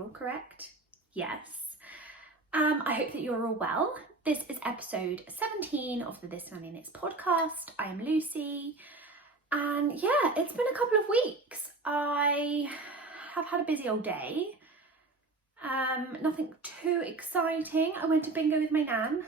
April, correct? Yes. I hope that you're all well. This is episode 17 of the This Nanny Knits podcast. I am Lucy, and yeah, it's been a couple of weeks. I have had a busy old day. Nothing too exciting. I went to bingo with my nan,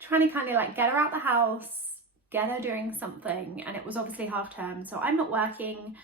trying to kind of like get her out the house, get her doing something, and it was obviously half term, so I'm not working.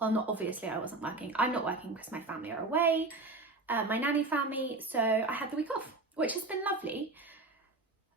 Well, not obviously I wasn't working. I'm not working because my family are away, my nanny family, so I had the week off, which has been lovely.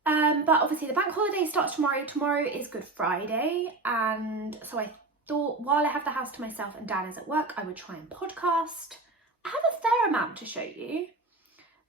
But obviously the bank holiday starts tomorrow. Tomorrow is Good Friday, and so I thought while I have the house to myself and Dad is at work, I would try and podcast. I have a fair amount to show you.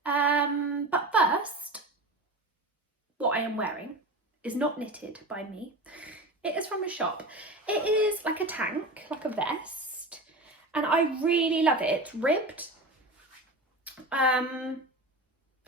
But first, what I am wearing is not knitted by me. It is from a shop. It is like a tank, like a vest, and I really love it. It's ribbed. And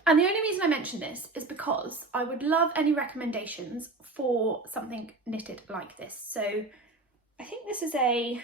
the only reason I mention this is because I would love any recommendations for something knitted like this. So I think this is a,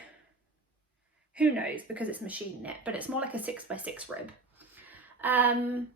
who knows, because it's machine knit, but it's more like a 6x6 rib. And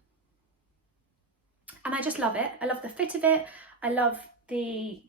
I just love it. I love the fit of it. I love the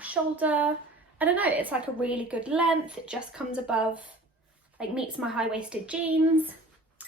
shoulder. I don't know, it's like a really good length. It just comes above, like meets my high-waisted jeans,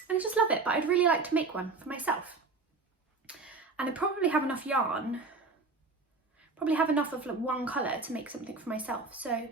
and I just love it. But I'd really like to make one for myself, and I probably have enough yarn, probably have enough of like one colour to make something for myself. So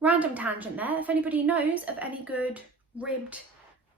random tangent there. If anybody knows of any good ribbed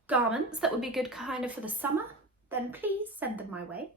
garments that would be good kind of for the summer, then please send them my way.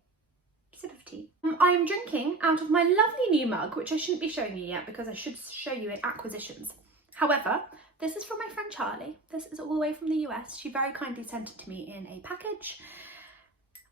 Sip of tea. I am drinking out of my lovely new mug, which I shouldn't be showing you yet because I should show you in acquisitions. However, this is from my friend Charlie. This is all the way from the US. She very kindly sent it to me in a package,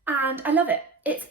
and I love it. It's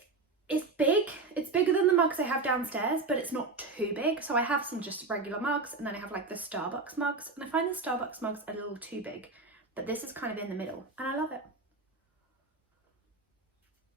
big. It's bigger than the mugs I have downstairs, but it's not too big. So I have some just regular mugs, and then I have like the Starbucks mugs, and I find the Starbucks mugs a little too big, but this is kind of in the middle, and I love it.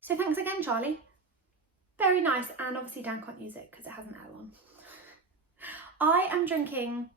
So thanks again, Charlie. Very nice, and obviously Dan can't use it because it has an L on. I am drinking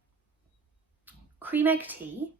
cream egg tea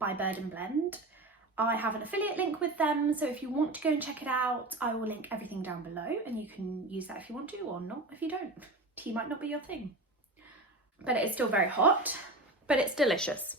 by Bird and Blend. I have an affiliate link with them, so if you want to go and check it out, I will link everything down below, and you can use that if you want to, or not if you don't. Tea might not be your thing. But it is still very hot, but it's delicious.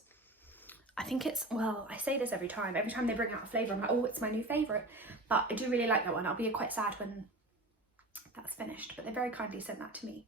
I think it's, well, I say this every time they bring out a flavour, I'm like, oh, it's my new favourite. But I do really like that one. I'll be quite sad when that's finished, but they very kindly sent that to me.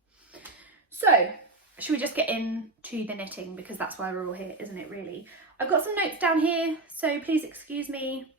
So should we just get into the knitting, because that's why we're all here, isn't it, really? I've got some notes down here, so please excuse me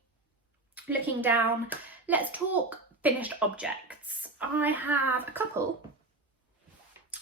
looking down. Let's talk finished objects. I have a couple.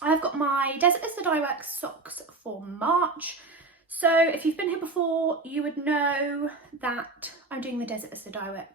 I've got my Desert Vista Dyeworks socks for March. So if you've been here before, you would know that I'm doing the Desert Vista Dyeworks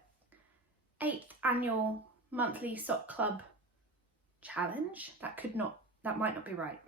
8th annual monthly sock club challenge. That might not be right.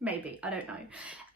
Maybe, I don't know.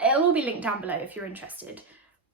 It'll all be linked down below if you're interested.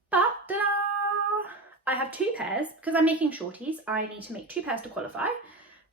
But ta-da! I have 2 pairs because I'm making shorties. I need to make 2 pairs to qualify.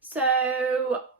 So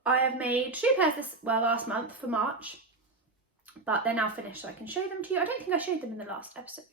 I have made 2 pairs last month for March, but they're now finished, so I can show them to you. I don't think I showed them in the last episode.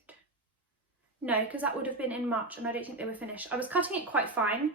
No, because that would have been in March, and I don't think they were finished. I was cutting it quite fine.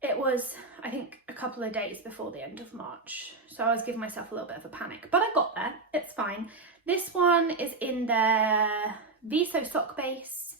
It was, I think, a couple of days before the end of March, so I was giving myself a little bit of a panic, but I got there. It's fine. This one is in their Viso sock base,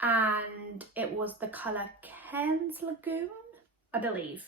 and it was the colour Cairns Lagoon, I believe.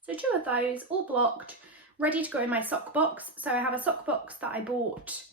So 2 of those, all blocked, ready to go in my sock box. So I have a sock box that I bought.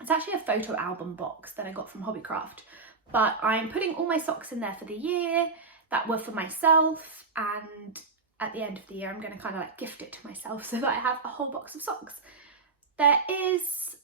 It's actually a photo album box that I got from Hobbycraft, but I'm putting all my socks in there for the year that were for myself, and at the end of the year I'm going to kind of like gift it to myself so that I have a whole box of socks. There is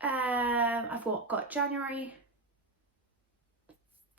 I've got January,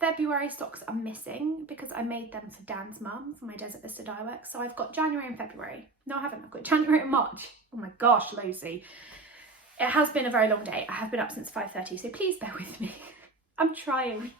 February socks are missing because I made them for Dan's mum for my Desert Vista Dyeworks. So I've got January and February. No, I haven't. I've got January and March. Oh my gosh, Lucy. It has been a very long day. I have been up since 5:30, so please bear with me. I'm trying.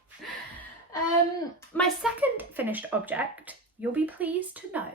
My second finished object, you'll be pleased to know,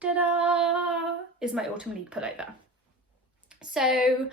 ta-da, is my autumn lead pullover. So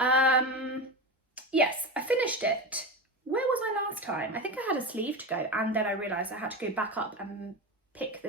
Yes, I finished it. Where was I last time? I think I had a sleeve to go, and then I realised I had to go back up and pick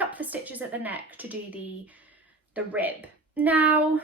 up the stitches at the neck to do the rib. Now,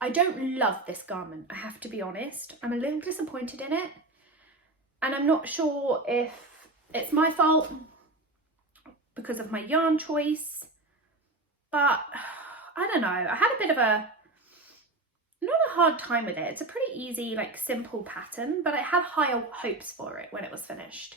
I don't love this garment, I have to be honest. I'm a little disappointed in it, and I'm not sure if it's my fault because of my yarn choice, but I don't know. I had a bit of not a hard time with it. It's a pretty easy, like, simple pattern, but I had higher hopes for it when it was finished.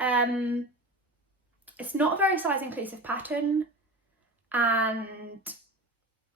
It's not a very size inclusive pattern, and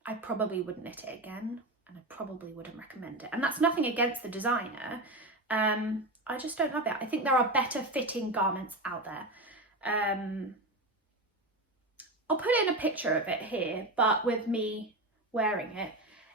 I probably wouldn't knit it again, and I probably wouldn't recommend it. And that's nothing against the designer. I just don't love it. I think there are better fitting garments out there. I'll put in a picture of it here, but with me wearing it,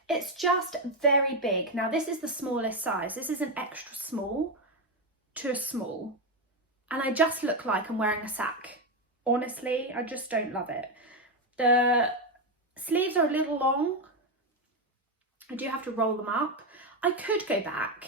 it's just very big. Now, this is the smallest size. This is an extra small to a small, and I just look like I'm wearing a sack. Honestly, I just don't love it. The sleeves are a little long. I do have to roll them up. I could go back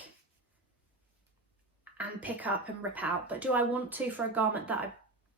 and pick up and rip out, but do I want to for a garment that I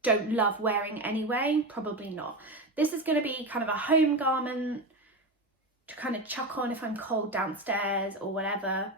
don't love wearing anyway? Probably not. This is going to be kind of a home garment to kind of chuck on if I'm cold downstairs or whatever.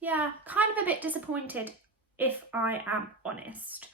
Yeah, kind of a bit disappointed if I am honest,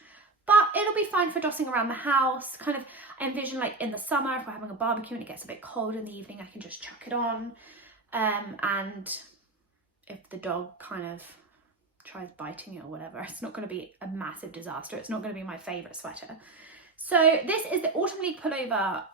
but it'll be fine for dossing around the house. Kind of, I envision, like, in the summer, if we're having a barbecue and it gets a bit cold in the evening, I can just chuck it on. And if the dog kind of tries biting it or whatever, it's not going to be a massive disaster. It's not going to be my favourite sweater. So this is the Autumn League pullover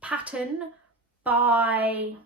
pattern by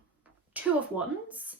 2 of Wands.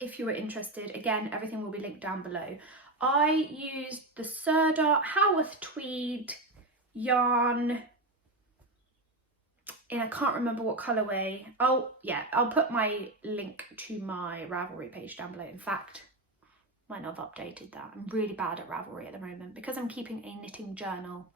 If you were interested, again, everything will be linked down below. I used the Serda Haworth tweed yarn in, I can't remember what colourway. I'll put my link to my Ravelry page down below. In fact, might not have updated that. I'm really bad at Ravelry at the moment because I'm keeping a knitting journal.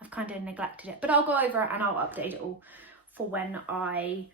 I've kind of neglected it, but I'll go over it and I'll update it all for when I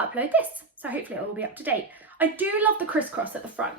upload this. So hopefully it will be up to date. I do love the crisscross at the front.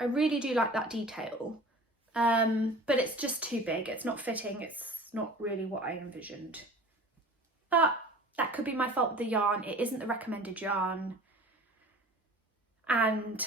I really do like that detail, but it's just too big. It's not fitting. It's not really what I envisioned. But that could be my fault with the yarn. It isn't the recommended yarn. And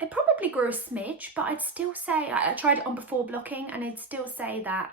it probably grew a smidge, but I'd still say, I tried it on before blocking, and I'd still say that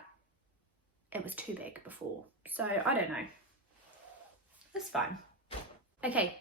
it was too big before. So I don't know. It's fine. Okay.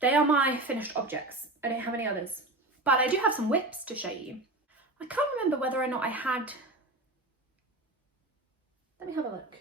They are my finished objects. I don't have any others. But I do have some whips to show you. I can't remember whether or not I had... Let me have a look.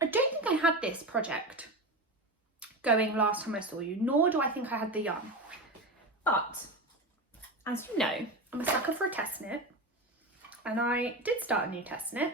I don't think I had this project going last time I saw you, nor do I think I had the yarn. But, as you know, I'm a sucker for a test knit. And I did start a new test knit.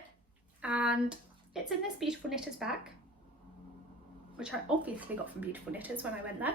And it's in this Beautiful Knitters bag, which I obviously got from Beautiful Knitters when I went there.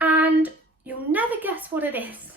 And you'll never guess what it is.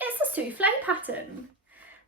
It's a Souffle pattern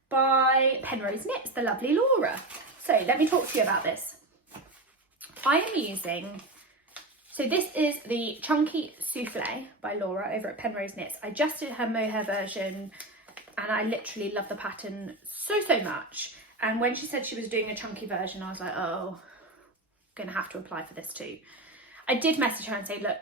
by Penrose Knits, the lovely Laura. So let me talk to you about this. I am using, so this is the Chunky Souffle by Laura over at Penrose Knits. I just did her mohair version and I literally love the pattern so much. And when she said she was doing a chunky version, I was like, oh, gonna have to apply for this too. I did message her and say, look,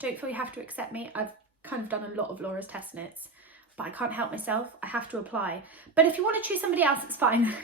don't feel you have to accept me. I've kind of done a lot of Laura's test knits, but I can't help myself. I have to apply. But if you want to choose somebody else, it's fine.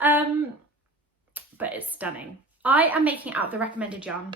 But it's stunning. I am making out the recommended yarn.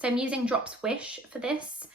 So I'm using Drops Wish for this.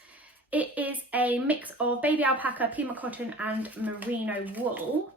It is a mix of baby alpaca, Pima cotton and merino wool.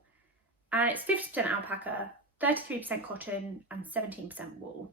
And it's 50% alpaca, 33% cotton and 17% wool.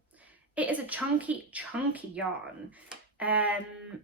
It is a chunky yarn.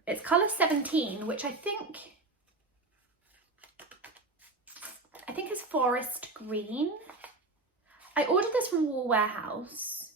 It's colour 17, which I think is forest green. I ordered this from Wool Warehouse.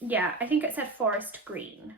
Yeah, I think it said forest green.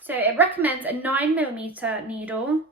So it recommends a 9mm needle.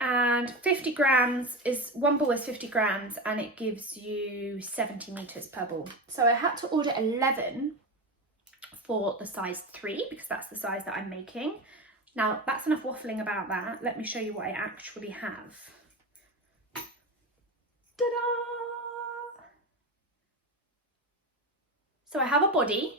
and 50 grams is, one ball is 50 grams and it gives you 70 meters per ball. So I had to order 11 for the size 3 because that's the size that I'm making. Now that's enough waffling about that. Let me show you what I actually have. Ta-da! So I have a body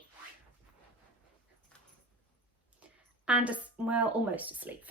and a, well, almost a sleeve.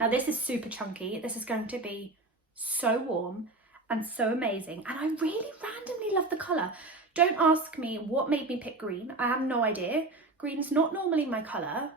Now this is super chunky. This is going to be so warm and so amazing. And I really randomly love the colour. Don't ask me what made me pick green. I have no idea. Green's not normally my colour,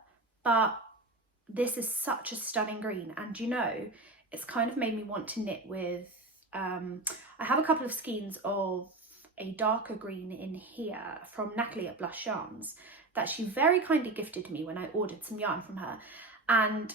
but this is such a stunning green. And you know, it's kind of made me want to knit with, I have a couple of skeins of a darker green in here from Natalie at Blush Yarns that she very kindly gifted me when I ordered some yarn from her. And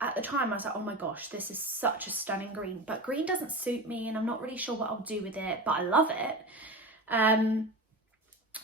at the time I was like, oh my gosh, this is such a stunning green, but green doesn't suit me and I'm not really sure what I'll do with it, but I love it.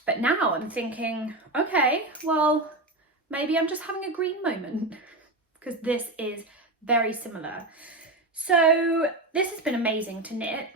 But now I'm thinking, okay, well, maybe I'm just having a green moment because this is very similar. So this has been amazing to knit.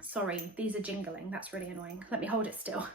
Sorry, these are jingling. That's really annoying. Let me hold it still.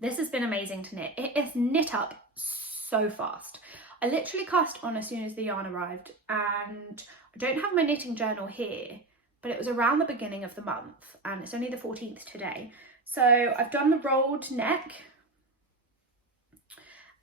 This has been amazing to knit. It is knit up so fast. I literally cast on as soon as the yarn arrived, and I don't have my knitting journal here, but it was around the beginning of the month and it's only the 14th today. So I've done the rolled neck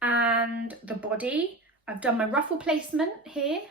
and the body. I've done my ruffle placement here.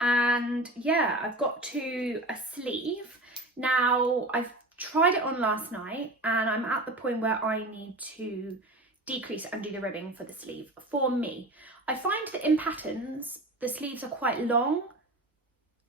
And yeah, I've got to a sleeve. Now I've tried it on last night and I'm at the point where I need to decrease and do the ribbing for the sleeve for me. I find that in patterns, the sleeves are quite long.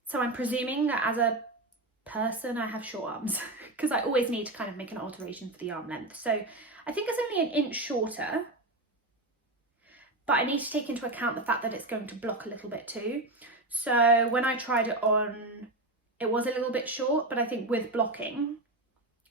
So I'm presuming that as a person, I have short arms because I always need to kind of make an alteration for the arm length. So I think it's only an inch shorter, but I need to take into account the fact that it's going to block a little bit too. So when I tried it on, it was a little bit short, but I think with blocking,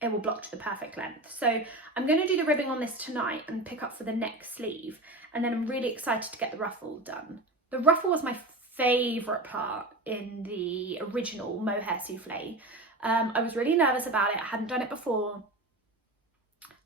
it will block to the perfect length. So I'm going to do the ribbing on this tonight and pick up for the next sleeve. And then I'm really excited to get the ruffle done. The ruffle was my favourite part in the original mohair souffle. I was really nervous about it. I hadn't done it before.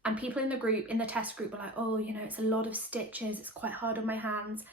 And people in the group, in the test group, were like, oh, you know, it's a lot of stitches. It's quite hard on my hands.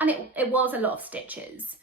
And it was a lot of stitches.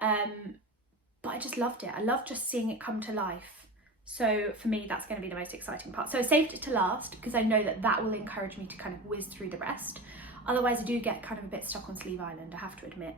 But I just loved it. I loved just seeing it come to life. So for me, that's going to be the most exciting part. So I saved it to last because I know that that will encourage me to kind of whiz through the rest. Otherwise, I do get kind of a bit stuck on Sleeve Island, I have to admit.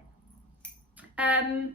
Yeah,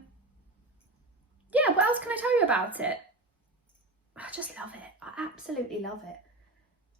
what else can I tell you about it? I just love it. I absolutely love it.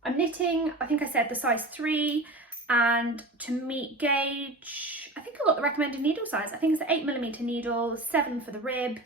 I'm knitting, I think I said the size 3, and to meet gauge, I think I got the recommended needle size. I think it's an 8mm needle, 7 for the rib.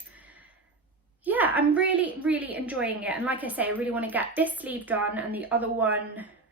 Yeah, I'm really, really enjoying it. And like I say, I really want to get this sleeve done and the other one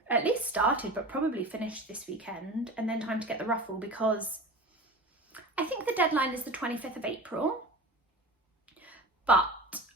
at least started, but probably finished this weekend, and then time to get the ruffle because I think the deadline is the 25th of April. But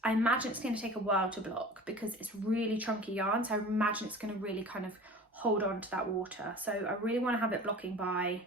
I imagine it's going to take a while to block because it's really chunky yarn. So I imagine it's going to really kind of hold on to that water. So I really want to have it blocking by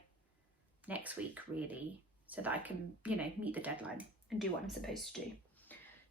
next week, really, so that I can, you know, meet the deadline and do what I'm supposed to do.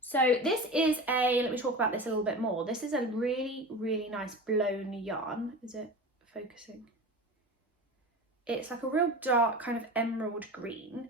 So this is a, let me talk about this a little bit more. This is a really, really nice blown yarn. Is it focusing? It's like a real dark kind of emerald green.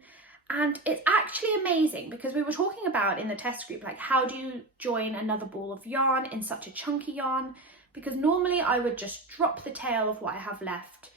And it's actually amazing because we were talking about in the test group, like, how do you join another ball of yarn in such a chunky yarn? Because normally I would just drop the tail of what I have left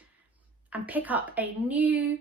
and pick up a new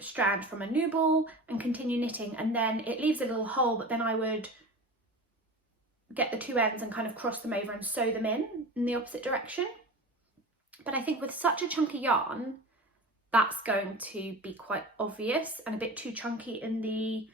strand from a new ball and continue knitting, and then it leaves a little hole, but then I would get the two ends and kind of cross them over and sew them in the opposite direction. But I think with such a chunky yarn, that's going to be quite obvious and a bit too chunky in the,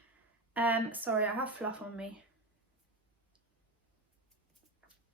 sorry, I have fluff on me.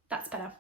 That's better.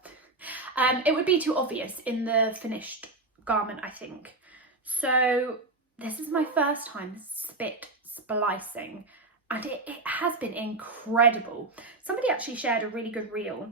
It would be too obvious in the finished garment, I think. So this is my first time spit splicing, and it has been incredible. Somebody actually shared a really good reel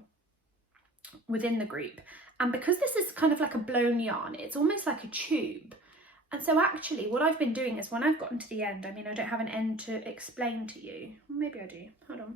within the group, and because this is kind of like a blown yarn, it's almost like a tube. And so actually what I've been doing is when I've gotten to the end, I mean, I don't have an end to explain to you. Maybe I do. Hold on.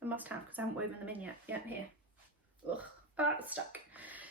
I must have, because I haven't woven them in yet. Yeah, here. Ugh, it's stuck.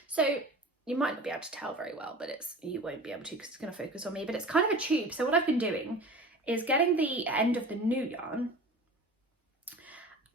So you might not be able to tell very well, but you won't be able to because it's going to focus on me. But it's kind of a tube. So what I've been doing is getting the end of the new yarn,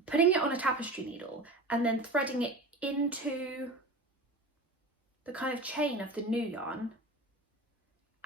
putting it on a tapestry needle, and then threading it into the kind of chain of the new yarn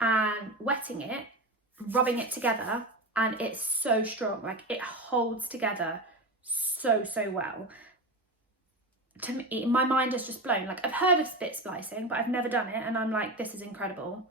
and wetting it, rubbing it together, and it's so strong. Like, it holds together so well. To me, my mind is just blown. Like, I've heard of spit splicing, but I've never done it, and I'm like, this is incredible.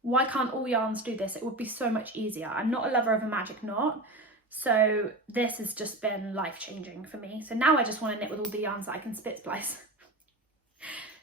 Why can't all yarns do this? It would be so much easier. I'm not a lover of a magic knot, so this has just been life-changing for me. So now I just want to knit with all the yarns that I can spit splice.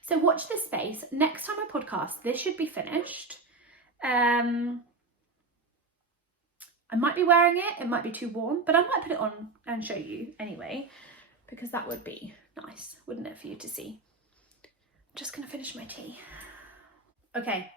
So watch this space. Next time I podcast, this should be finished. I might be wearing it might be too warm, but I might put it on and show you anyway, because that would be nice, wouldn't it, for you to see. I'm just gonna finish my tea. Okay,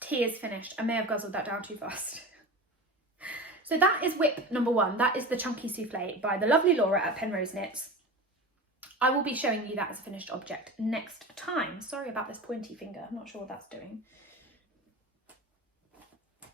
tea is finished. I may have guzzled that down too fast. So that is whip number 1. That is the chunky souffle by the lovely Laura at Penrose Knits. I will be showing you that as a finished object next time. Sorry about this pointy finger, I'm not sure what that's doing.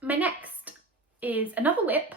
My next is another whip,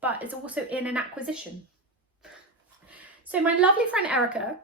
but it's also in an acquisition. So my lovely friend Erica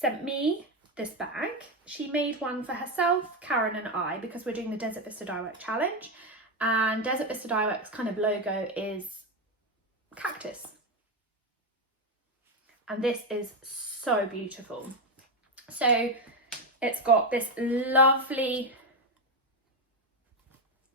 sent me this bag. She made one for herself, Karen and I, because we're doing the Desert Vista Dyework Challenge, and Desert Vista Dyework's kind of logo is cactus. And this is so beautiful. So it's got this lovely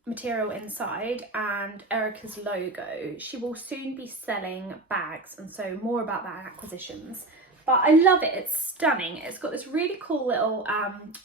material inside and Erica's logo. She will soon be selling bags, and so more about that in acquisitions. But I love it, it's stunning. It's got this really cool little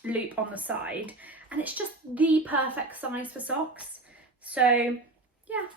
loop on the side, and it's just the perfect size for socks. So yeah,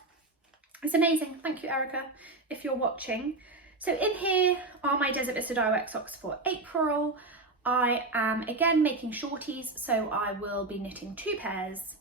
it's amazing. Thank you, Erica, if you're watching. So in here are my Desert Vista Dyework socks for April. I am again making shorties, so I will be knitting 2 pairs.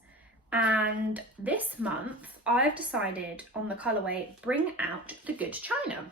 And this month I've decided on the colourway Bring Out the Good China,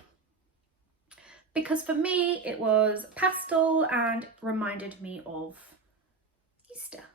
because for me it was pastel and reminded me of Easter.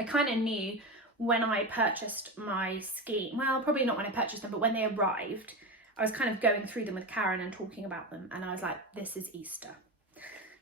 I kind of knew when I purchased my scheme, well, probably not when I purchased them, but when they arrived, I was kind of going through them with Karen and talking about them, and I was like, this is Easter.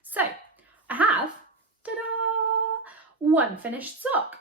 So I have, ta-da, 1 finished sock.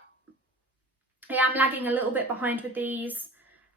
I am lagging a little bit behind with these,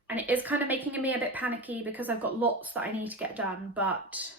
and it is kind of making me a bit panicky because I've got lots that I need to get done, but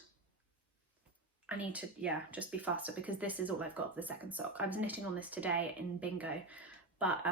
I need to, yeah, just be faster, because this is all I've got of the second sock. I was knitting on this today in bingo, but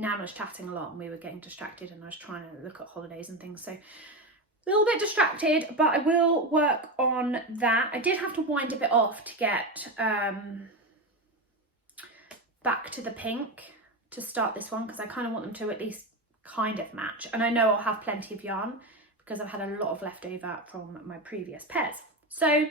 Nan was chatting a lot and we were getting distracted, and I was trying to look at holidays and things, so a little bit distracted, but I will work on that. I did have to wind a bit off to get back to the pink to start this one, because I kind of want them to at least kind of match, and I know I'll have plenty of yarn because I've had a lot of leftover from my previous pairs. So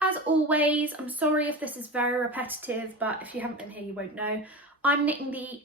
as always, I'm sorry if this is very repetitive, but if you haven't been here you won't know. I'm knitting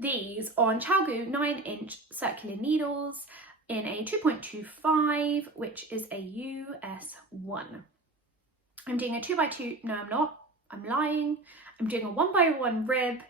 these on ChalGoo 9-inch circular needles in a 2.25, which is a US1. I'm doing a 2x2, no I'm not, I'm lying. I'm doing a 1x1 rib,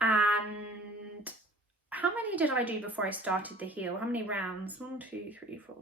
and how many did I do before I started the heel? How many rounds? 1, 2, 3, 4,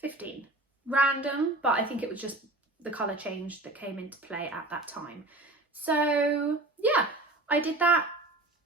15. Random, but I think it was just the colour change that came into play at that time. So yeah, I did that,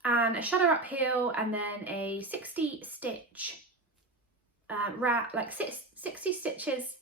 and a shutter up heel, and then a 60 stitch like 60 stitches.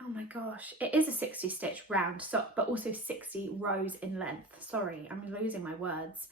Oh my gosh, it is a 60 stitch round sock, but also 60 rows in length. Sorry, I'm losing my words.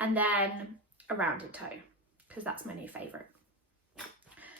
And then a rounded toe, because that's my new favourite.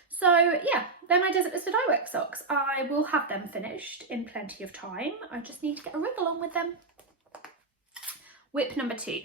So yeah, they're my Desert Vista Dyework socks. I will have them finished in plenty of time. I just need to get a wriggle on with them. Whip number 2.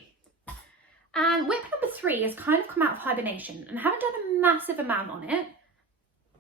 And whip number 3 has kind of come out of hibernation, and I haven't done a massive amount on it,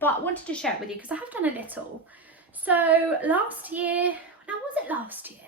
but I wanted to share it with you because I have done a little. So last year, now was it last year?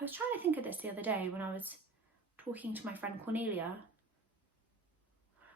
I was trying to think of this the other day when I was talking to my friend Cornelia.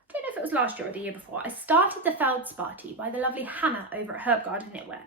I don't know if it was last year or the year before. I started the Feldsparty by the lovely Hannah over at Herb Garden Knitwear.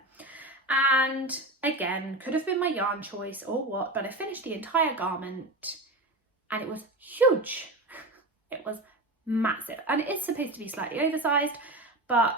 And again, could have been my yarn choice or what, but I finished the entire garment and it was huge. It was massive. And it is supposed to be slightly oversized, but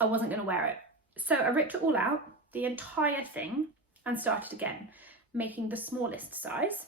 I wasn't going to wear it. So I ripped it all out, the entire thing, and started again, making the smallest size.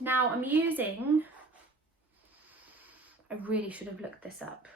Now I'm using, I really should have looked this up.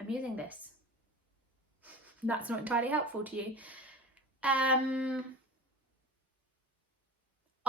I'm using this. That's not entirely helpful to you. I'll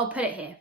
put it here.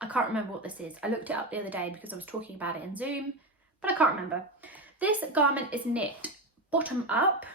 I can't remember what this is. I looked it up the other day because I was talking about it in Zoom, but I can't remember. This garment is knit bottom up.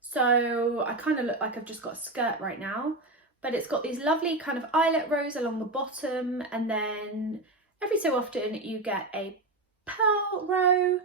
So I kind of look like I've just got a skirt right now, but it's got these lovely kind of eyelet rows along the bottom, and then every so often you get a pearl row.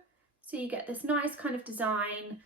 So you get this nice kind of design.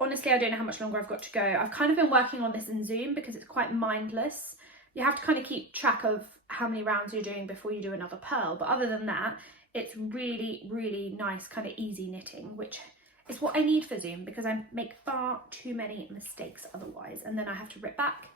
Honestly, I don't know how much longer I've got to go. I've kind of been working on this in Zoom because it's quite mindless. You have to kind of keep track of how many rounds you're doing before you do another purl. But other than that, it's really, really nice kind of easy knitting, which is what I need for Zoom because I make far too many mistakes otherwise. And then I have to rip back.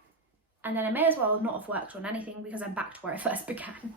And then I may as well not have worked on anything because I'm back to where I first began.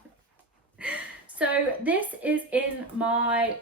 So this is in my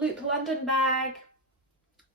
Loop London bag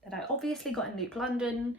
that I obviously got in Loop London.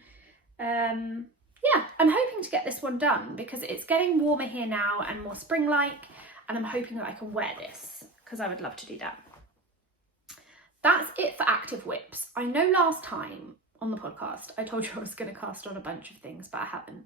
Yeah, I'm hoping to get this one done because it's getting warmer here now and more spring-like, and I'm hoping that I can wear this because I would love to do that. That's it for active whips. I know last time on the podcast I told you I was going to cast on a bunch of things, but I haven't,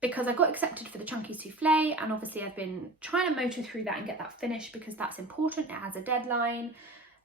because I got accepted for the chunky souffle, and obviously I've been trying to motor through that and get that finished because that's important. It has a deadline,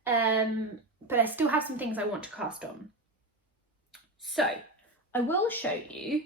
but I still have some things I want to cast on. So I will show you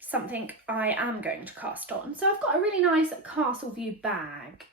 something I am going to cast on. So I've got a really nice Castle View bag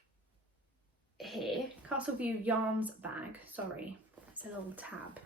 here, Castle View Yarns bag, sorry, it's a little tab.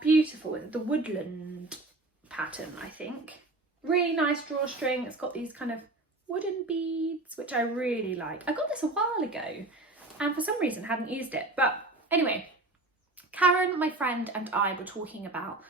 Beautiful, the woodland pattern, I think. Really nice drawstring. It's got these kind of wooden beads, which I really like. I got this a while ago and for some reason hadn't used it. But anyway, Karen, my friend, and I were talking about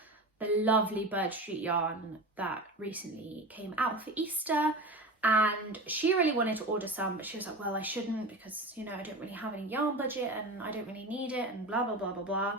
the lovely Bird Street yarn that recently came out for Easter, and she really wanted to order some, but she was like, well, I shouldn't because, you know, I don't really have any yarn budget and I don't really need it and blah, blah, blah, blah, blah.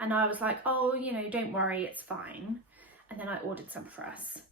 And I was like, oh, you know, don't worry, it's fine. And then I ordered some for us.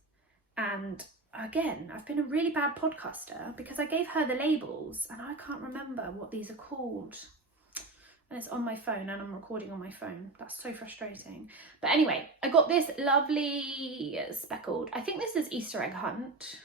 And again, I've been a really bad podcaster because I gave her the labels and I can't remember what these are called. And it's on my phone and I'm recording on my phone. That's so frustrating. But anyway, I got this lovely speckled, I think this is Easter egg hunt.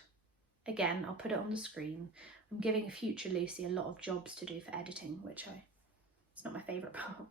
Again, I'll put it on the screen. I'm giving future Lucy a lot of jobs to do for editing, which it's not my favourite part.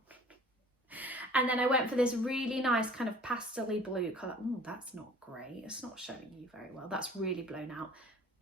And then I went for this really nice kind of pastel-y blue colour. Oh, that's not great. It's not showing you very well. That's really blown out.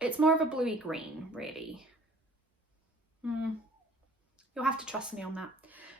It's more of a bluey green, really. You'll have to trust me on that.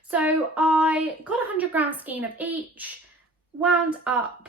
So I got a 100-gram skein of each, wound up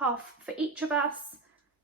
half for each of us,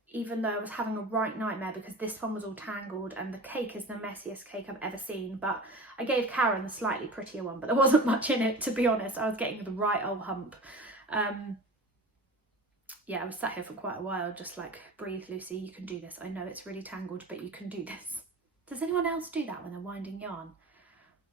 even though I was having a right nightmare because this one was all tangled and the cake is the messiest cake I've ever seen. But I gave Karen the slightly prettier one, but there wasn't much in it, to be honest. I was getting the right old hump. Yeah, I was sat here for quite a while, just like, breathe, Lucy, you can do this. I know it's really tangled, but you can do this. Does anyone else do that when they're winding yarn?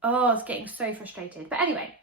Oh, I was getting so frustrated. But anyway,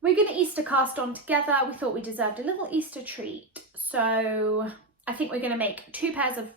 we're going to Easter cast on together. We thought we deserved a little Easter treat. So I think we're going to make 2 pairs of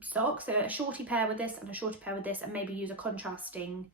socks, so a shorty pair with this and a shorty pair with this, and maybe use a contrasting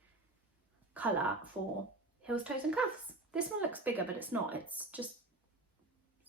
colour for heels, toes and cuffs. This one looks bigger, but it's not. It's just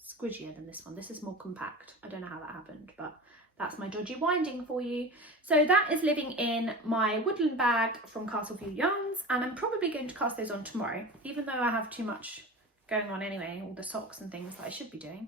squidgier than this one. This is more compact. I don't know how that happened, but that's my dodgy winding for you. So that is living in my woodland bag from Castle View Yarns, and I'm probably going to cast those on tomorrow, even though I have too much going on anyway, all the socks and things that I should be doing.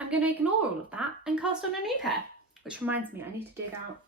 I'm going to ignore all of that and cast on a new pair, which reminds me I need to dig out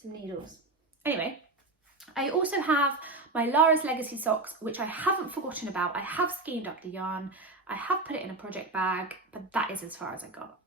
some needles. Anyway, I also have my Lara's Legacy socks, which I haven't forgotten about. I have skeined up the yarn, I have put it in a project bag, but that is as far as I got.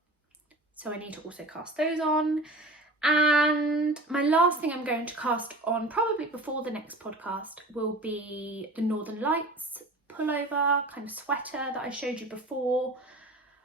So I need to also cast those on. And my last thing I'm going to cast on, probably before the next podcast, will be the Northern Lights pullover kind of sweater that I showed you before.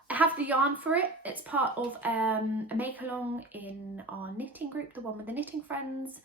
I have the yarn for it. It's part of a make along in our knitting group, the one with the knitting friends.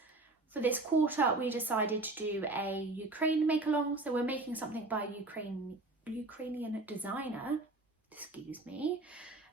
For this quarter, we decided to do a Ukraine make along. So we're making something by a Ukrainian designer, excuse me.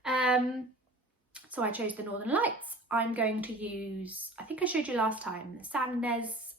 So I chose the Northern Lights. I'm going to use, I think I showed you last time, Sandnes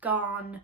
Garn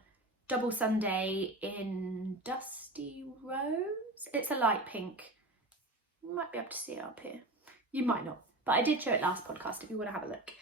Double Sunday in Dusty Rose. It's a light pink. You might be able to see it up here. You might not, but I did show it last podcast if you want to have a look.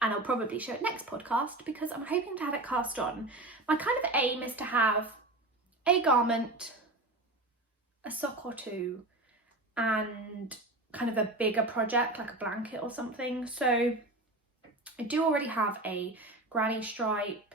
And I'll probably show it next podcast because I'm hoping to have it cast on. My kind of aim is to have a garment, a sock or two, and kind of a bigger project like a blanket or something. So I do already have a granny stripe.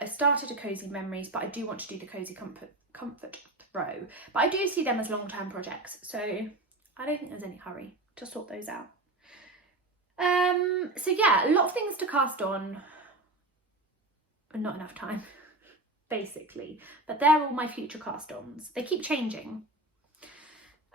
I started a Cozy Memories, but I do want to do the Cozy Comfort Throw. But I do see them as long-term projects, so I don't think there's any hurry to sort those out. So yeah, a lot of things to cast on, but not enough time, basically. But they're all my future cast-ons. They keep changing.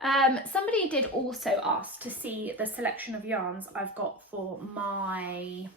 Somebody did also ask to see the selection of yarns I've got for my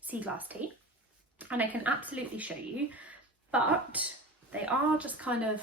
sea glass tea, and I can absolutely show you, but they are just kind of,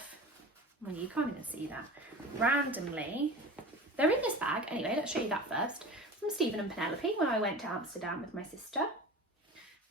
well, you can't even see that, randomly. They're in this bag. Anyway, let's show you that first. From Stephen and Penelope when I went to Amsterdam with my sister.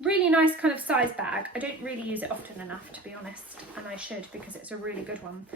Really nice kind of size bag. I don't really use it often enough, to be honest, and I should because it's a really good one.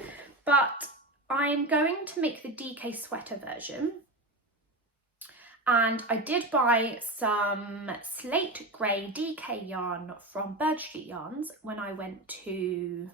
But I'm going to make the DK sweater version, and I did buy some slate grey DK yarn from Bird Street Yarns when I went to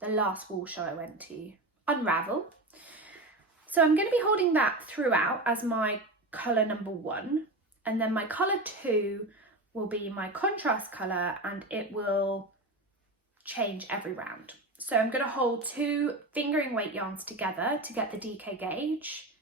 the last wool show I went to, Unravel. So I'm going to be holding that throughout as my colour number 1, and then my colour 2 will be my contrast colour, and it will change every round. So I'm going to hold 2 fingering weight yarns together to get the DK gauge,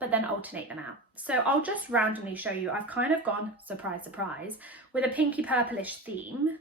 but then alternate them out. So I'll just randomly show you. I've kind of gone, surprise, surprise, with a pinky purplish theme.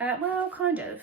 Well, kind of.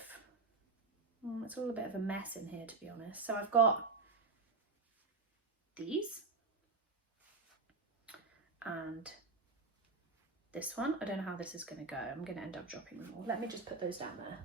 It's all a bit of a mess in here, to be honest. So I've got these and this one. I don't know how this is going to go. I'm going to end up dropping them all. Let me just put those down there,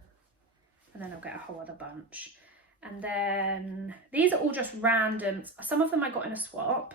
and then I'll get a whole other bunch. And then these are all just random. Some of them I got in a swap,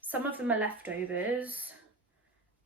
some of them are leftovers,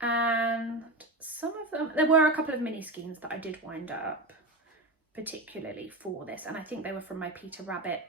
and some of them, there were a couple of mini skeins that I did wind up particularly for this, and I think they were from my Peter Rabbit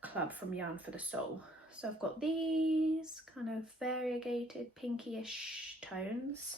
club from Yarn for the Soul. So I've got these kind of variegated pinky-ish tones,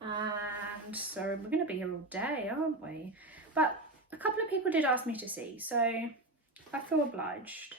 and so we're going to be here all day, aren't we? But a couple of people did ask me to see, so I feel obliged.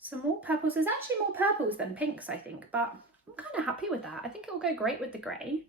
Some more purples. There's actually more purples than pinks, I think, but I'm kind of happy with that. I think it will go great with the grey.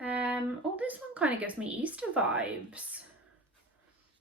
Oh, this one kind of gives me Easter vibes.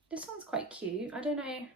This one's quite cute. I don't know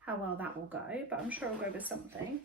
how well that will go, but I'm sure it'll go with something.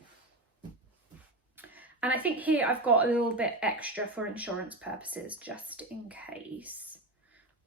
And I think here I've got a little bit extra for insurance purposes, just in case.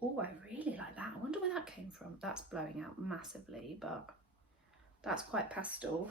Oh, I really like that. I wonder where that came from. That's blowing out massively, but that's quite pastel.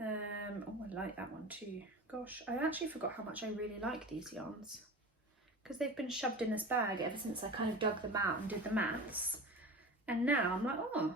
Oh, I like that one too. Gosh, I actually forgot how much I really like these yarns, because they've been shoved in this bag ever since I kind of dug them out and did the maths. And now I'm like, oh,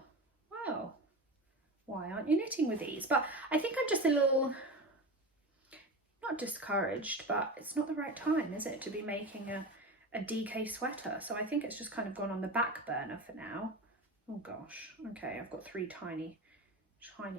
wow, why aren't you knitting with these? But I think I'm just a little, not discouraged, but it's not the right time, is it, to be making a DK sweater? So I think it's just kind of gone on the back burner for now. Oh gosh, okay, I've got 3 tiny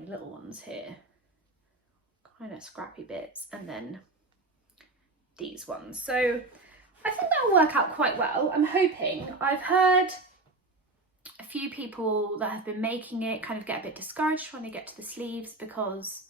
little ones here. Kind of scrappy bits, and then these ones. So I think that'll work out quite well. I'm hoping. I've heard a few people that have been making it kind of get a bit discouraged when they get to the sleeves, because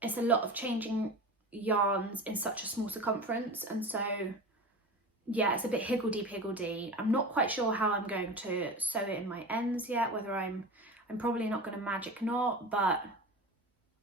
it's a lot of changing yarns in such a small circumference, and so yeah, it's a bit higgledy-piggledy. I'm not quite sure how I'm going to sew it in my ends yet, whether I'm probably not going to magic knot, but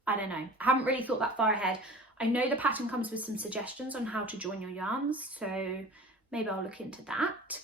I don't know. I haven't really thought that far ahead. I know the pattern comes with some suggestions on how to join your yarns, so maybe I'll look into that.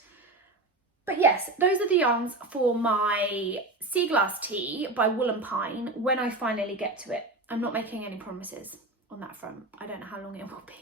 But yes, those are the yarns for my sea glass tee by Wool and Pine when I finally get to it. I'm not making any promises on that front. I don't know how long it will be.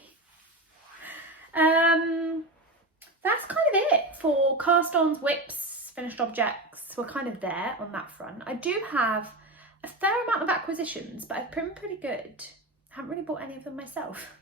That's kind of it for cast-ons, whips, finished objects. We're kind of there on that front. I do have a fair amount of acquisitions, but I've been pretty good. I haven't really bought any of them myself.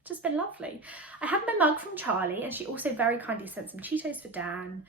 It's just been lovely. I had my mug from Charlie, and she also very kindly sent some Cheetos for Dan.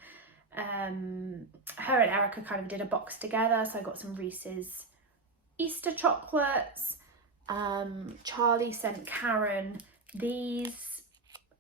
Her and Erica kind of did a box together, so I got some Reese's Easter chocolates. Charlie sent Karen these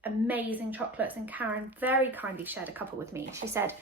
amazing chocolates, and Karen very kindly shared a couple with me. She said,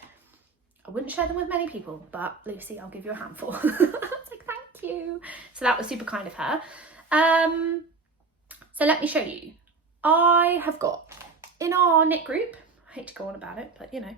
I wouldn't share them with many people, but Lucy, I'll give you a handful. I was like, thank you. So that was super kind of her. So let me show you. I have got, in our knit group, I hate to go on about it, but you know,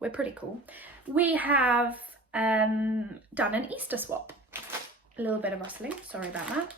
we're pretty cool. We have done an Easter swap. A little bit of rustling, sorry about that.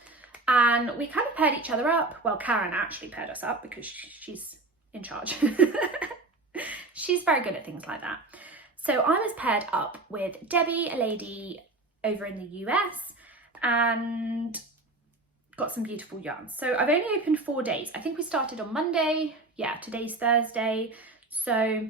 And we kind of paired each other up. Well, Karen actually paired us up because she's in charge. She's very good at things like that. So I was paired up with Debbie, a lady over in the US, and got some beautiful yarns. So I've only opened 4 days. I think we started on Monday. Yeah, today's Thursday. So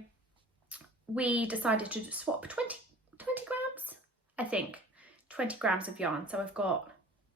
we decided to swap 20 grams, I think, 20 grams of yarn. So I've got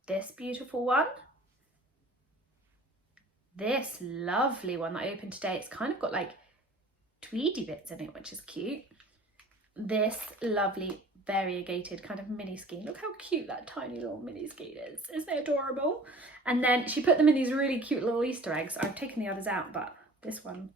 this beautiful one, this lovely one that I opened today. It's kind of got like tweedy bits in it, which is cute. This lovely variegated kind of mini skein. Look how cute that tiny little mini skein is. Isn't it adorable? And then she put them in these really cute little Easter eggs. I've taken the others out, but this one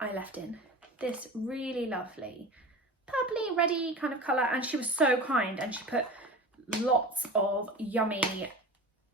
I left in. This really lovely purpley reddy kind of colour, and she was so kind and she put lots of yummy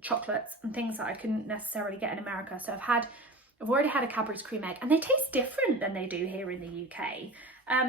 chocolates and things that I couldn't necessarily get in America. So I've already had a Cadbury's cream egg, and they taste different than they do here in the UK.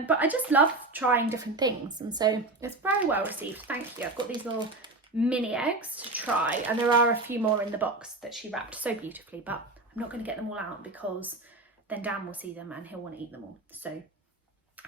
But I just love trying different things, and so it's very well received. Thank you. I've got these little mini eggs to try, and there are a few more in the box that she wrapped so beautifully, but I'm not going to get them all out because then Dan will see them and he'll want to eat them all. So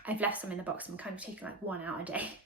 I've left some in the box. I'm kind of taking like one out a day.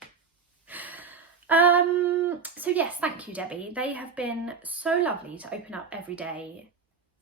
So yes, thank you, Debbie. They have been so lovely to open up every day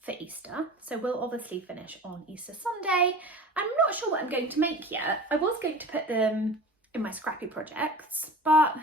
for Easter. So we'll obviously finish on Easter Sunday. I'm not sure what I'm going to make yet. I was going to put them in my scrappy projects, but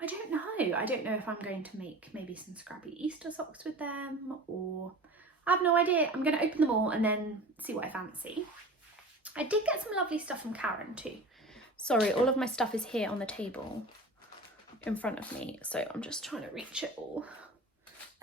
I don't know. I don't know if I'm going to make maybe some scrappy Easter socks with them, or I have no idea. I'm going to open them all and then see what I fancy. I did get some lovely stuff from Karen too. Sorry, all of my stuff is here on the table in front of me, so I'm just trying to reach it all.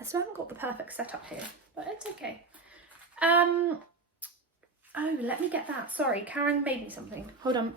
I still haven't got the perfect setup here, but it's okay. Oh, let me get that. Sorry, Karen made me something. Hold on.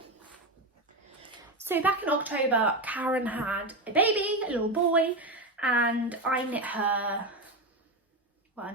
So back in October, Karen had a baby, a little boy, and I knit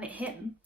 him.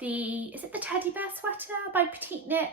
Is it the teddy bear sweater by Petite Knit?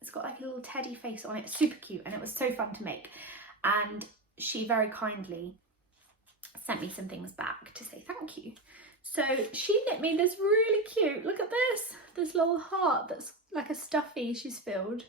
It's got like a little teddy face on it. It's super cute, and it was so fun to make. And she very kindly sent me some things back to say thank you. So she knit me this really cute, look at this little heart that's like a stuffy she's filled.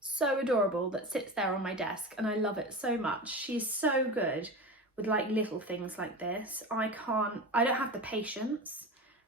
So adorable, that sits there on my desk, and I love it so much. She's so good with like little things like this. I don't have the patience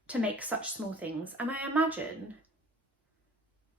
to make such small things, and I imagine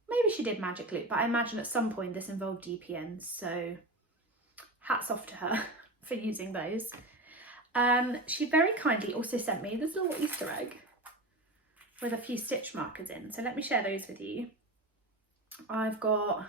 maybe she did magic loop, but I imagine at some point this involved DPNs, so hats off to her for using those. She very kindly also sent me this little Easter egg with a few stitch markers in, so let me share those with you. I've got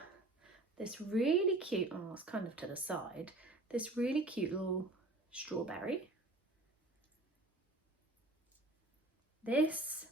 this really cute, oh it's kind of to the side, this really cute little strawberry. This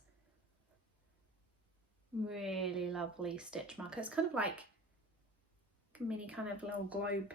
really lovely stitch marker. It's kind of like a mini kind of little globe,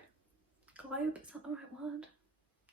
is that the right word?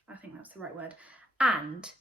I think that's the right word. And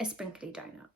a sprinkly donut.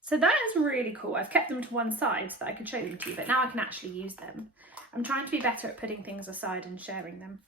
So that is really cool. I've kept them to one side so that I could show them to you, but now I can actually use them. I'm trying to be better at putting things aside and sharing them.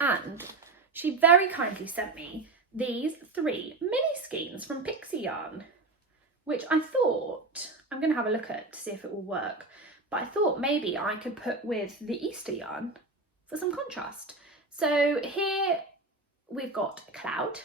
And she very kindly sent me these 3 mini skeins from Pixie Yarn, which I thought, I'm going to have a look at to see if it will work, but I thought maybe I could put with the Easter yarn for some contrast. So here we've got a cloud,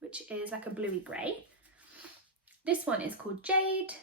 which is like a bluey grey. This one is called Jade.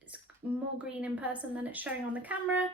It's more green in person than it's showing on the camera.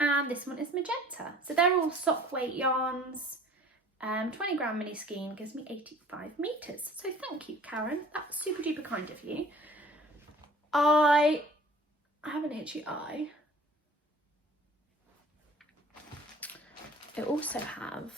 And this one is magenta. So they're all sock weight yarns. 20 gram mini skein gives me 85 meters. So thank you, Karen. That's super duper kind of you. I have an itchy eye. I also have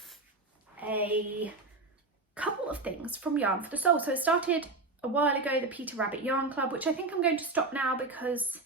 a couple of things from Yarn for the Soul. So I started a while ago the Peter Rabbit Yarn Club, which I think I'm going to stop now because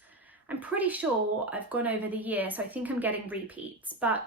I'm pretty sure I've gone over the year, so I think I'm getting repeats. But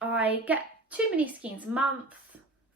I get 2 mini skeins a month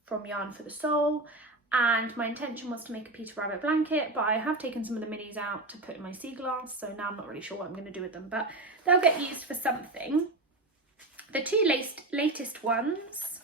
from Yarn for the Soul, and my intention was to make a Peter Rabbit blanket, but I have taken some of the minis out to put in my sea glass, so now I'm not really sure what I'm going to do with them, but they'll get used for something. The 2 latest ones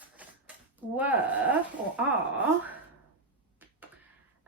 were, or are,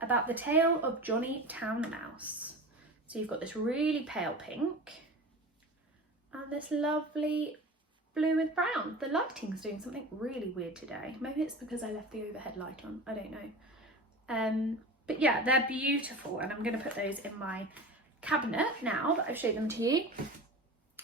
about the tale of Johnny Town Mouse. So you've got this really pale pink and this lovely blue with brown. The lighting's doing something really weird today. Maybe it's because I left the overhead light on, I don't know. But yeah, they're beautiful, and I'm going to put those in my cabinet now that I've showed them to you.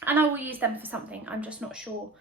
And I will use them for something, I'm just not sure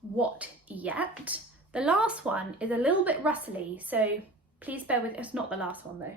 what yet. The last one is a little bit rustly, so please bear with, it's not the last one though.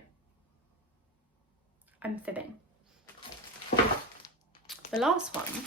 I'm fibbing. The last one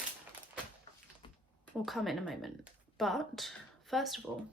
will come in a moment, but first of all,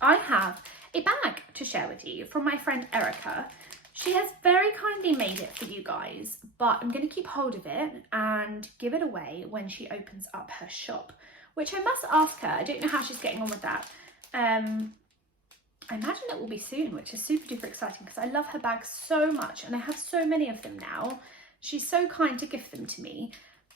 I have a bag to share with you from my friend Erica. She has very kindly made it for you guys, but I'm going to keep hold of it and give it away when she opens up her shop, which I must ask her. I don't know how she's getting on with that. I imagine it will be soon, which is super duper exciting because I love her bags so much and I have so many of them now. She's so kind to gift them to me,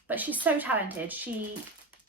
but she's so talented. She,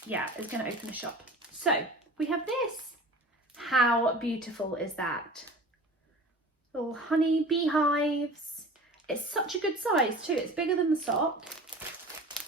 yeah, is going to open a shop. So we have this. How beautiful is that? Little honey beehives. It's such a good size too. It's bigger than the sock.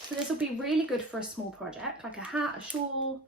So this will be really good for a small project, like a hat, a shawl,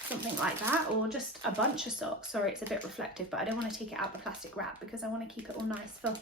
something like that, or just a bunch of socks. Sorry, it's a bit reflective, but I don't want to take it out the plastic wrap because I want to keep it all nice for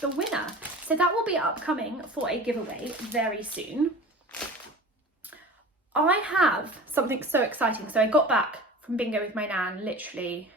the winner. So that will be upcoming for a giveaway very soon. I have something so exciting. So I got back from bingo with my nan literally,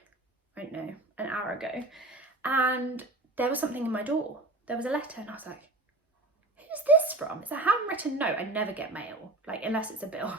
I don't know, an hour ago, and there was something in my door. There was a letter and I was like, who's this from? It's a handwritten note. I never get mail, like unless it's a bill,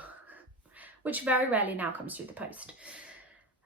which very rarely now comes through the post.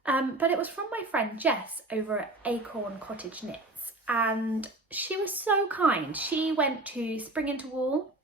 But it was from my friend Jess over at Acorn Cottage Knits, and she was so kind. She went to Spring Into Wool.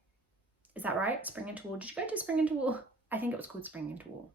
Is that right? Spring Into Wool. Did you go to Spring Into Wool? I think it was called Spring Into Wool.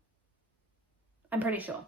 I'm pretty sure.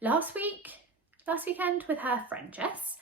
Last weekend with her friend Jess,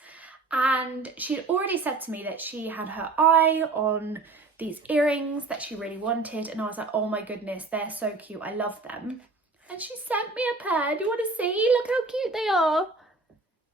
and she'd already said to me that she had her eye on these earrings that she really wanted, and I was like, oh my goodness, they're so cute, I love them. And she sent me a pair. Do you want to see? Look how cute they are.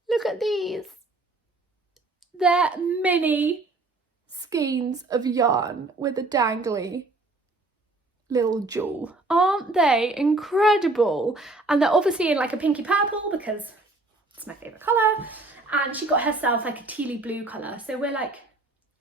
Look at these. They're mini skeins of yarn with a dangly little jewel. Aren't they incredible? And they're obviously in like a pinky purple because it's my favourite colour. And she got herself like a tealy blue colour. So we're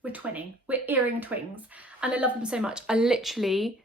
twinning. We're earring twins. And I love them so much. I literally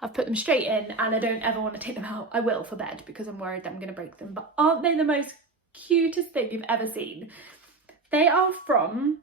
have put them straight in and I don't ever want to take them out. I will for bed because I'm worried that I'm going to break them. But aren't they the most cutest thing you've ever seen? They are from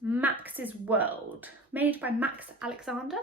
Max's World, made by Max Alexander.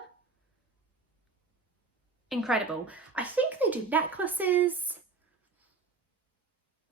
Incredible. I think they do necklaces.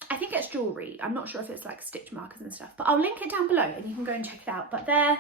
I think it's jewellery. I'm not sure if it's like stitch markers and stuff, but I'll link it down below and you can go and check it out. But they're,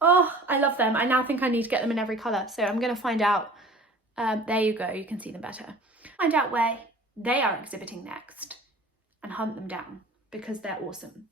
oh, I love them. I now think I need to get them in every colour. So I'm going to find out, there you go, you can see them better. Find out where they are exhibiting next and hunt them down because they're awesome.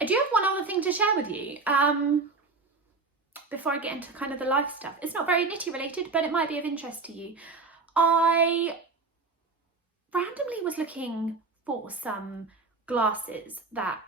I do have one other thing to share with you before I get into kind of the life stuff. It's not very knitty related, but it might be of interest to you. I randomly was looking for some glasses that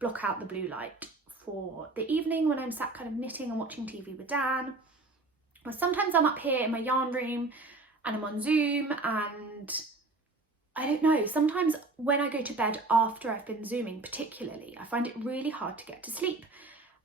block out the blue light for the evening when I'm sat kind of knitting and watching TV with Dan. Or sometimes I'm up here in my yarn room and I'm on Zoom, and I don't know, sometimes when I go to bed after I've been Zooming particularly, I find it really hard to get to sleep.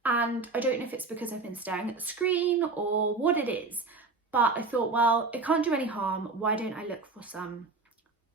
And I don't know if it's because I've been staring at the screen or what it is, but I thought, well, it can't do any harm. Why don't I look for some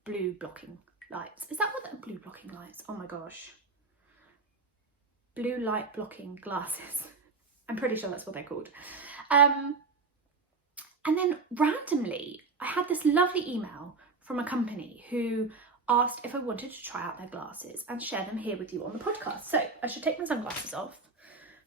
blue blocking lights? Is that what that blue blocking lights? Oh my gosh. Blue light blocking glasses. I'm pretty sure that's what they're called. And then randomly, I had this lovely email from a company who asked if I wanted to try out their glasses and share them here with you on the podcast. So I should take my sunglasses off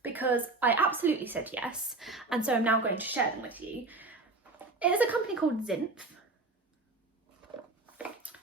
because I absolutely said yes. And so I'm now going to share them with you. It is a company called Souffle.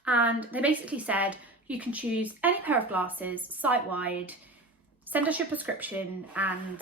And they basically said you can choose any pair of glasses site-wide, send us your prescription and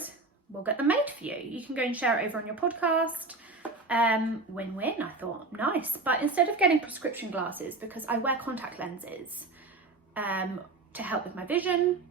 we'll get them made for you. You can go and share it over on your podcast. Win-win, I thought, nice. But instead of getting prescription glasses, because I wear contact lenses to help with my vision,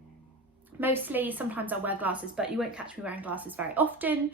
mostly, sometimes I'll wear glasses, but you won't catch me wearing glasses very often.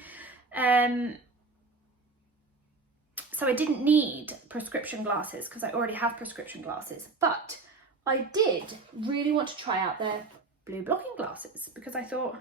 So I didn't need prescription glasses because I already have prescription glasses, but I did really want to try out their blue blocking glasses because I thought,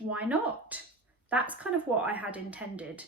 why not? That's kind of what I had intended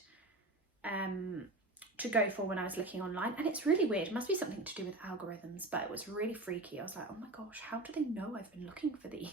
to go for when I was looking online. And it's really weird, it must be something to do with algorithms, but it was really freaky. I was like, oh my gosh, how do they know I've been looking for these?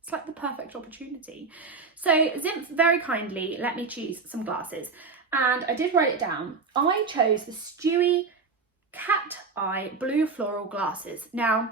It's like the perfect opportunity. So Souffle very kindly let me choose some glasses, and I did write it down. I chose the Stewie Cat Eye Blue Floral glasses. Now,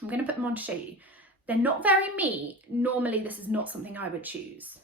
I'm going to put them on to show you. They're not very me. Normally, this is not something I would choose.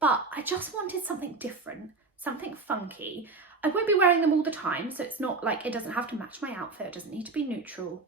But I just wanted something different, something funky. I won't be wearing them all the time, so it's not like it doesn't have to match my outfit. It doesn't need to be neutral.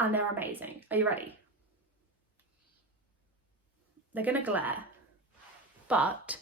And they're amazing. Are you ready? They're going to glare. But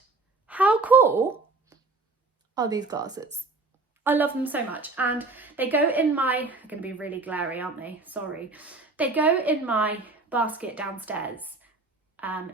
how cool are these glasses? I love them so much. And they go in my, they're going to be really glary, aren't they? Sorry. They go in my basket downstairs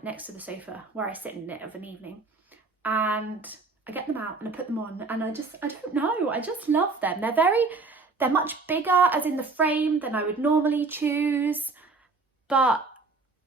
next to the sofa where I sit and knit of an evening. And I get them out and I put them on, and I don't know, I just love them. They're much bigger as in the frame than I would normally choose, but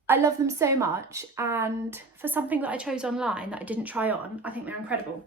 I love them so much. And for something that I chose online that I didn't try on, I think they're incredible.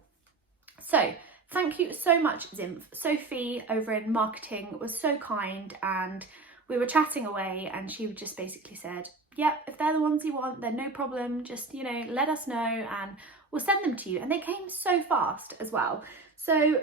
So thank you so much, Souffle. Sophie over in marketing was so kind, and we were chatting away and she just basically said, yep, if they're the ones you want, then no problem, just, you know, let us know and we'll send them to you. And they came so fast as well. So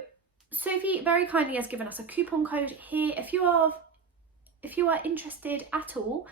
Sophie very kindly has given us a coupon code here. If you are interested at all,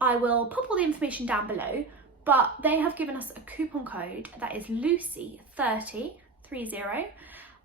I will pop all the information down below, but they have given us a coupon code that is Lucy30,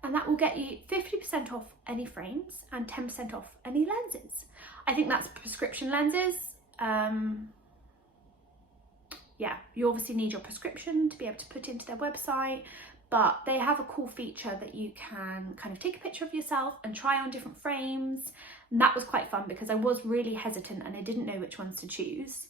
and that will get you 50% off any frames and 10% off any lenses. I think that's prescription lenses. Yeah, you obviously need your prescription to be able to put into their website, but they have a cool feature that you can kind of take a picture of yourself and try on different frames. And that was quite fun because I was really hesitant and I didn't know which ones to choose.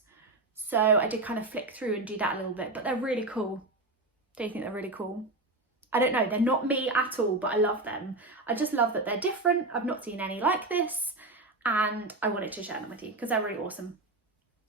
So I did kind of flick through and do that a little bit, but they're really cool. Don't you think they're really cool? I don't know, they're not me at all, but I love them. I just love that they're different. I've not seen any like this, and I wanted to share them with you because they're really awesome.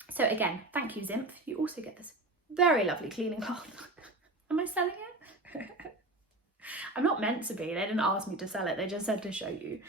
So again, thank you, Souffle. You also get this very lovely cleaning cloth. Am I selling it? I'm not meant to be. They didn't ask me to sell it. They just said to show you.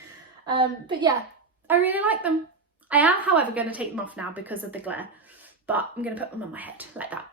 But yeah, I really like them. I am, however, going to take them off now because of the glare, but I'm going to put them on my head like that.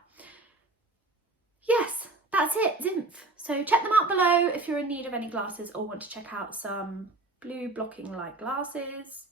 Yes, that's it, Souffle. So check them out below if you're in need of any glasses or want to check out some blue blocking light glasses.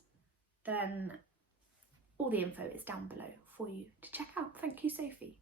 Then all the info is down below for you to check out. Thank you, Sophie.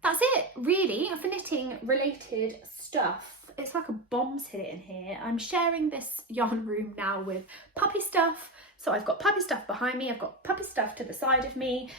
That's it, really, for knitting related stuff. It's like a bomb's hit it in here. I'm sharing this yarn room now with puppy stuff. So I've got puppy stuff behind me. I've got puppy stuff to the side of me.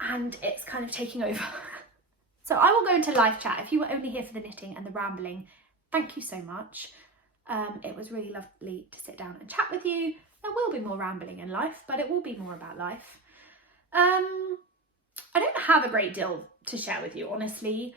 and it's kind of taking over. So I will go into live chat. If you were only here for the knitting and the rambling, thank you so much. It was really lovely to sit down and chat with you. There will be more rambling in life, but it will be more about life. I don't have a great deal to share with you, honestly.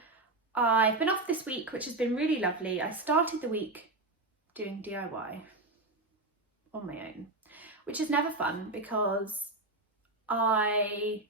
I've been off this week, which has been really lovely. I started the week doing DIY on my own, which is never fun because I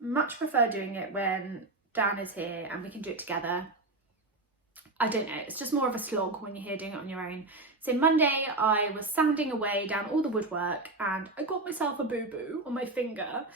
much prefer doing it when Dan is here and we can do it together. I don't know, it's just more of a slog when you're here doing it on your own. So Monday I was sanding away down all the woodwork and I got myself a boo-boo on my finger.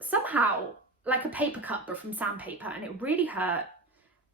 Somehow, like a paper cut but from sandpaper, and it really hurt,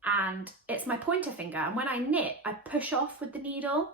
and it's my pointer finger, and when I knit I push off with the needle,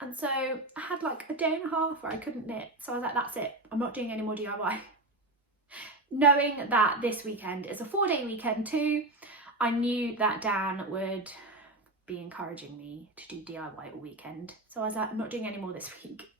and so I had like a day and a half where I couldn't knit. So I was like, that's it, I'm not doing any more DIY. Knowing that this weekend is a 4-day weekend too, I knew that Dan would be encouraging me to do DIY all weekend, so I was like, I'm not doing any more this week.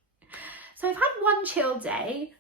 So I've had one chill day.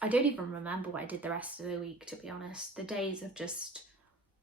I don't even remember what I did the rest of the week, to be honest. The days have just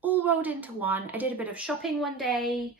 all rolled into one. I did a bit of shopping one day.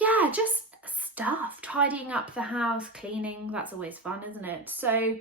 Yeah, just stuff, tidying up the house, cleaning. That's always fun, isn't it? So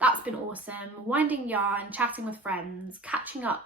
that's been awesome. Winding yarn, chatting with friends, catching up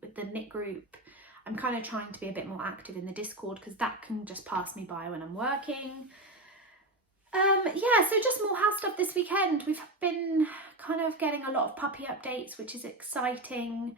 with the knit group. I'm kind of trying to be a bit more active in the Discord because that can just pass me by when I'm working. Yeah, so just more house stuff this weekend. We've been kind of getting a lot of puppy updates, which is exciting,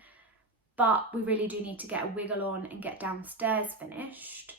but we really do need to get a wiggle on and get downstairs finished.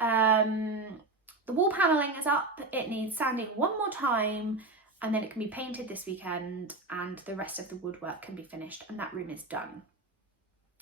The wall panelling is up. It needs sanding one more time, and then it can be painted this weekend, and the rest of the woodwork can be finished, and that room is done.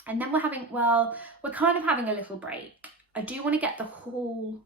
And then we're kind of having a little break. I do want to get the hall,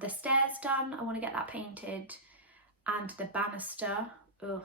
the stairs done. I want to get that painted, and the banister. Ugh,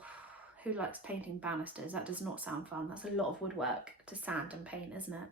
who likes painting banisters? That does not sound fun. That's a lot of woodwork to sand and paint, isn't it?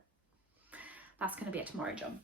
That's going to be a tomorrow job.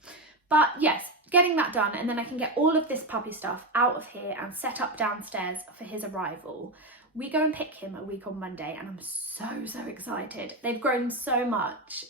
But yes, getting that done, and then I can get all of this puppy stuff out of here and set up downstairs for his arrival. We go and pick him a week on Monday, and I'm so excited. They've grown so much.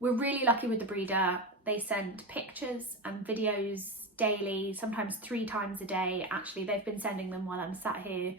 We're really lucky with the breeder. They send pictures and videos daily, sometimes 3 times a day. Actually, they've been sending them while I'm sat here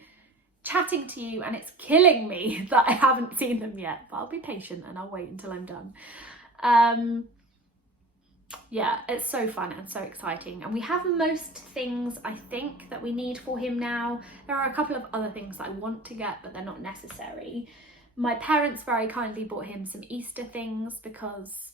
chatting to you, and it's killing me that I haven't seen them yet, but I'll be patient and I'll wait until I'm done. Yeah, it's so fun and so exciting, and we have most things I think that we need for him now. There are a couple of other things that I want to get, but they're not necessary. My parents very kindly bought him some Easter things because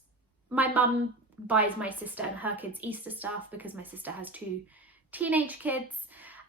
my mum buys my sister and her kids Easter stuff because my sister has 2 teenage kids,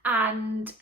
and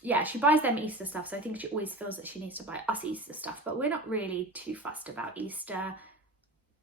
yeah, she buys them Easter stuff, so I think she always feels that she needs to buy us Easter stuff, but we're not really too fussed about Easter.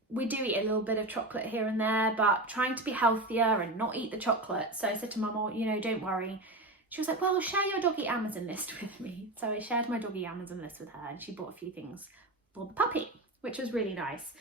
We do eat a little bit of chocolate here and there, but trying to be healthier and not eat the chocolate. So I said to Mum, oh, you know, don't worry. She was like, well, share your doggy Amazon list with me. So I shared my doggy Amazon list with her, and she bought a few things for the puppy, which was really nice.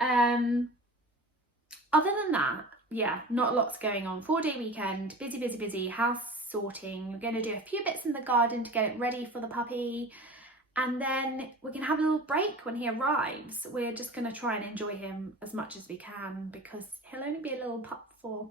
Other than that, yeah, not lots going on. 4-day weekend, busy, house sorting. We're going to do a few bits in the garden to get it ready for the puppy. And then we're going to have a little break when he arrives. We're just going to try and enjoy him as much as we can because he'll only be a little pup for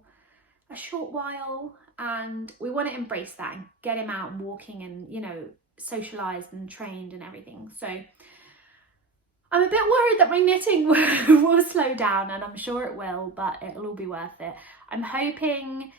a short while, and we want to embrace that and get him out and walking and, you know, socialised and trained and everything. So I'm a bit worried that my knitting will slow down, and I'm sure it will, but it'll all be worth it. I'm hoping,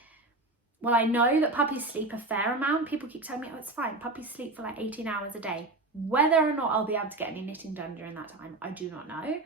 well, I know that puppies sleep a fair amount. People keep telling me, oh, it's fine, puppies sleep for like 18 hours a day. Whether or not I'll be able to get any knitting done during that time, I do not know,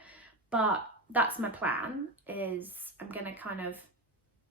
but that's my plan. Is I'm going to kind of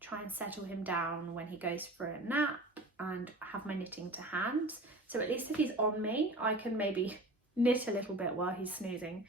try and settle him down when he goes for a nap and have my knitting to hand, so at least if he's on me I can maybe knit a little bit while he's snoozing.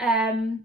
Yeah,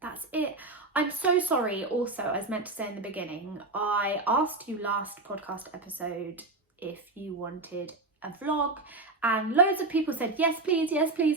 that's it. I'm so sorry also, I was meant to say in the beginning, I asked you last podcast episode if you wanted a vlog, and loads of people said yes please,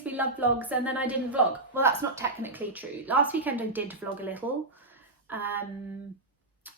we love vlogs, and then I didn't vlog. Well, that's not technically true. Last weekend I did vlog a little,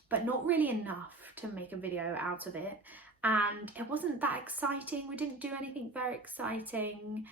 but not really enough to make a video out of it, and it wasn't that exciting. We didn't do anything very exciting.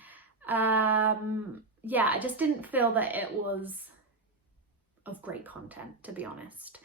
Yeah, I just didn't feel that it was of great content, to be honest,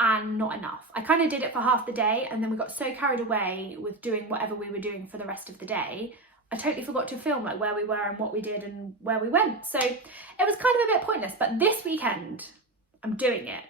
and not enough. I kind of did it for half the day, and then we got so carried away with doing whatever we were doing for the rest of the day, I totally forgot to film like where we were and what we did and where we went. So it was kind of a bit pointless, but this weekend I'm doing it.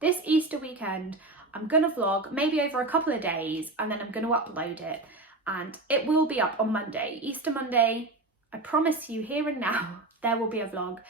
This Easter weekend I'm gonna vlog maybe over a couple of days, and then I'm gonna upload it, and it will be up on Monday, Easter Monday. I promise you here and now there will be a vlog.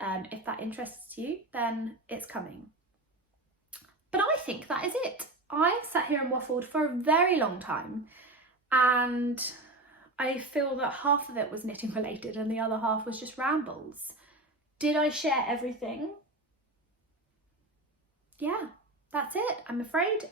If that interests you, then it's coming. But I think that is it. I sat here and waffled for a very long time, and I feel that half of it was knitting related and the other half was just rambles. Did I share everything? Yeah, that's it, I'm afraid.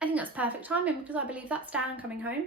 I think that's perfect timing because I believe that's Dan coming home.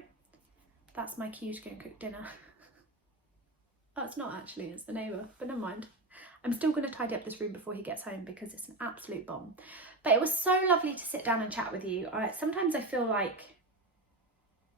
That's my cue to go and cook dinner. Oh, it's not actually, it's the neighbour, but never mind. I'm still going to tidy up this room before he gets home because it's an absolute bomb. But it was so lovely to sit down and chat with you. Sometimes I feel like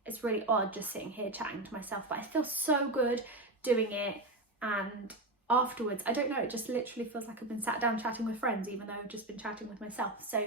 it's really odd just sitting here chatting to myself, but I feel so good doing it, and afterwards, I don't know, it just literally feels like I've been sat down chatting with friends even though I've just been chatting with myself. So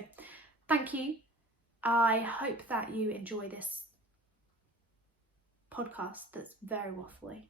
thank you. I hope that you enjoy this podcast that's very waffly,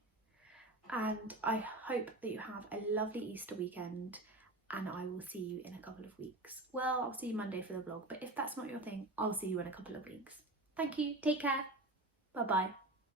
and I hope that you have a lovely Easter weekend, and I will see you in a couple of weeks. Well, I'll see you Monday for the vlog, but if that's not your thing, I'll see you in a couple of weeks. Thank you, take care, bye bye.